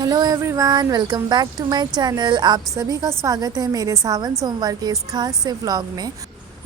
Hello everyone, welcome back to my channel. आप सभी का स्वागत है मेरे सावन सोमवार के इस खास से व्लॉग में।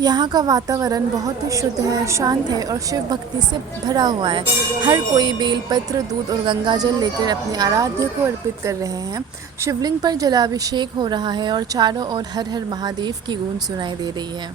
यहाँ का वातावरण बहुत ही शुद्ध है, शांत है और शिव भक्ति से भरा हुआ है। हर कोई बेल पत्र, दूध और गंगा जल लेकर अपने आराध्य को अर्पित कर रहे हैं। शिवलिंग पर जलाभिषेक हो रहा है और चारों ओर हर हर महादेव की गूंज सुनाई दे रही है।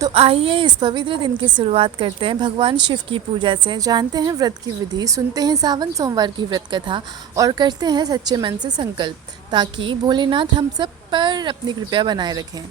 तो आइए इस पवित्र दिन की शुरुआत करते हैं भगवान शिव की पूजा से। जानते हैं व्रत की विधि, सुनते हैं सावन सोमवार की व्रत कथा और करते हैं सच्चे मन से संकल्प, ताकि भोलेनाथ हम सब पर अपनी कृपा बनाए रखें।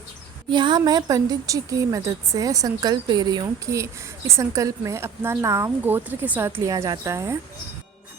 यहाँ मैं पंडित जी की मदद से संकल्प ले रही हूँ कि इस संकल्प में अपना नाम गोत्र के साथ लिया जाता है।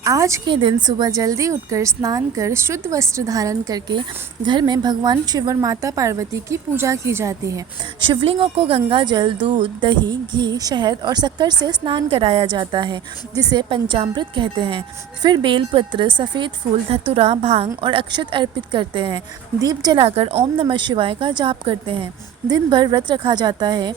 आज के दिन सुबह जल्दी उठकर स्नान कर शुद्ध वस्त्र धारण करके घर में भगवान शिव और माता पार्वती की पूजा की जाती है। शिवलिंगों को गंगा जल, दूध, दही, घी, शहद और शक्कर से स्नान कराया जाता है, जिसे पंचामृत कहते हैं। फिर बेलपत्र, सफ़ेद फूल, धतूरा, भांग और अक्षत अर्पित करते हैं। दीप जलाकर ओम नमः शिवाय का जाप करते हैं। दिन भर व्रत रखा जाता है।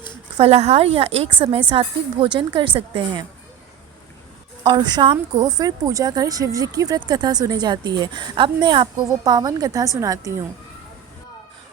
फलाहार या एक समय सात्विक भोजन कर सकते हैं और शाम को फिर पूजा कर शिव जी की व्रत कथा सुनी जाती है। अब मैं आपको वो पावन कथा सुनाती हूँ।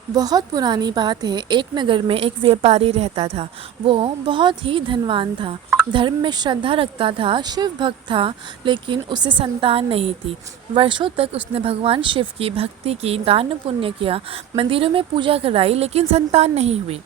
बहुत पुरानी बात है, एक नगर में एक व्यापारी रहता था। वो बहुत ही धनवान था, धर्म में श्रद्धा रखता था, शिव भक्त था, लेकिन उसे संतान नहीं थी। वर्षों तक उसने भगवान शिव की भक्ति की, दान पुण्य किया, मंदिरों में पूजा कराई, लेकिन संतान नहीं हुई।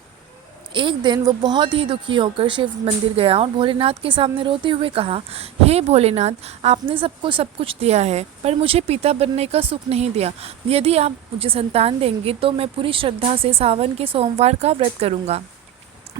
एक दिन वो बहुत ही दुखी होकर शिव मंदिर गया और भोलेनाथ के सामने रोते हुए कहा, हे भोलेनाथ, आपने सबको सब कुछ दिया है, पर मुझे पिता बनने का सुख नहीं दिया। यदि आप मुझे संतान देंगे तो मैं पूरी श्रद्धा से सावन के सोमवार का व्रत करूँगा।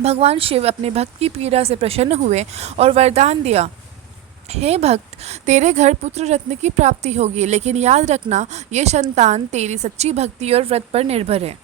भगवान शिव अपने भक्त की पीड़ा से प्रसन्न हुए और वरदान दिया, हे भक्त, तेरे घर पुत्र रत्न की प्राप्ति होगी, लेकिन याद रखना, ये संतान तेरी सच्ची भक्ति और व्रत पर निर्भर है।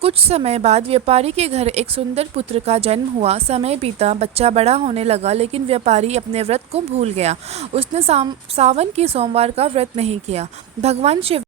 कुछ समय बाद व्यापारी के घर एक सुंदर पुत्र का जन्म हुआ। समय बीता, बच्चा बड़ा होने लगा, लेकिन व्यापारी अपने व्रत को भूल गया। उसने सावन की सोमवार का व्रत नहीं किया। भगवान शिव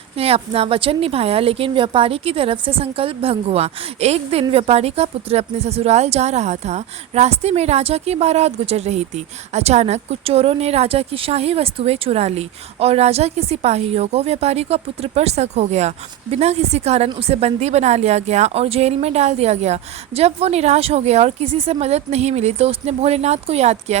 ने अपना वचन निभाया, लेकिन व्यापारी की तरफ से संकल्प भंग हुआ। एक दिन व्यापारी का पुत्र अपने ससुराल जा रहा था। रास्ते में राजा की बारात गुजर रही थी। अचानक कुछ चोरों ने राजा की शाही वस्तुएं चुरा ली और राजा के सिपाहियों को व्यापारी का पुत्र पर शक हो गया। बिना किसी कारण उसे बंदी बना लिया गया और जेल में डाल दिया गया। जब वो निराश हो गया और किसी से मदद नहीं मिली तो उसने भोलेनाथ को याद किया,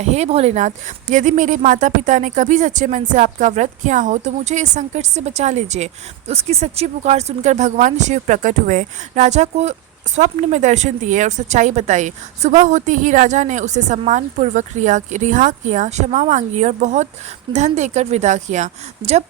हे भोलेनाथ, यदि मेरे माता पिता ने कभी सच्चे मन से आपका व्रत किया हो तो मुझे इस संकट से बचा लीजिए। उसकी सच्ची पुकार सुनकर भगवान शिव प्रकट हुए, राजा को स्वप्न में दर्शन दिए और सच्चाई बताई। सुबह होते ही राजा ने उसे सम्मानपूर्वक रिहा किया, क्षमा मांगी और बहुत धन देकर विदा किया। जब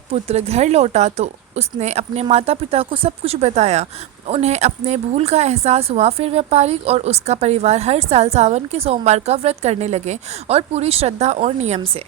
पुत्र घर लौटा तो उसने अपने माता पिता को सब कुछ बताया। उन्हें अपने भूल का एहसास हुआ। फिर व्यापारी और उसका परिवार हर साल सावन के सोमवार का व्रत करने लगे और पूरी श्रद्धा और नियम से।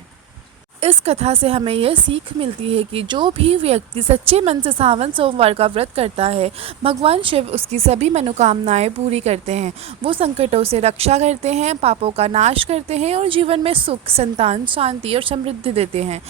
इस कथा से हमें यह सीख मिलती है कि जो भी व्यक्ति सच्चे मन से सावन सोमवार का व्रत करता है, भगवान शिव उसकी सभी मनोकामनाएं पूरी करते हैं। वो संकटों से रक्षा करते हैं, पापों का नाश करते हैं और जीवन में सुख, संतान, शांति और समृद्धि देते हैं।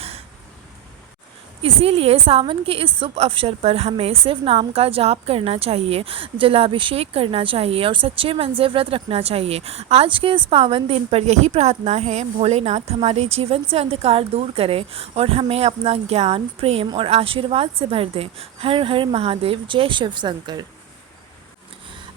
इसीलिए सावन के इस शुभ अवसर पर हमें शिव नाम का जाप करना चाहिए, जलाभिषेक करना चाहिए और सच्चे मन से व्रत रखना चाहिए। आज के इस पावन दिन पर यही प्रार्थना है, भोलेनाथ हमारे जीवन से अंधकार दूर करें और हमें अपना ज्ञान, प्रेम और आशीर्वाद से भर दें। हर हर महादेव, जय शिव शंकर।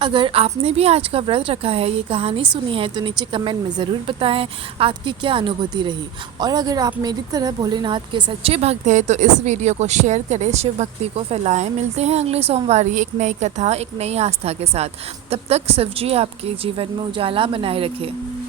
अगर आपने भी आज का व्रत रखा है, ये कहानी सुनी है, तो नीचे कमेंट में ज़रूर बताएं आपकी क्या अनुभूति रही। और अगर आप मेरी तरह भोलेनाथ के सच्चे भक्त हैं तो इस वीडियो को शेयर करें, शिव भक्ति को फैलाएं। मिलते हैं अगले सोमवार एक नई कथा, एक नई आस्था के साथ। तब तक शिव जी आपके जीवन में उजाला बनाए रखें।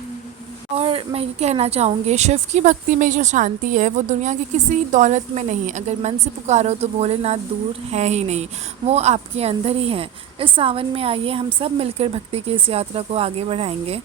और मैं ये कहना चाहूँगी, शिव की भक्ति में जो शांति है वो दुनिया की किसी दौलत में नहीं। अगर मन से पुकारो तो भोलेनाथ दूर है ही नहीं, वो आपके अंदर ही है। इस सावन में आइए हम सब मिलकर भक्ति की इस यात्रा को आगे बढ़ाएंगे।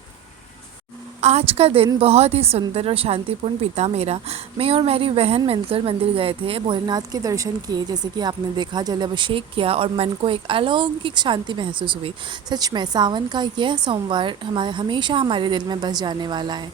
आज का दिन बहुत ही सुंदर और शांतिपूर्ण बीता मेरा। मैं और मेरी बहन मिलकर मंदिर गए थे, भोलेनाथ के दर्शन किए, जैसे कि आपने देखा, जलाभिषेक किया और मन को एक अलौकिक शांति महसूस हुई। सच में सावन का यह सोमवार हमेशा हमारे दिल में बस जाने वाला है।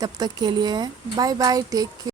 तब तक के लिए बाय बाय, टेक केयर।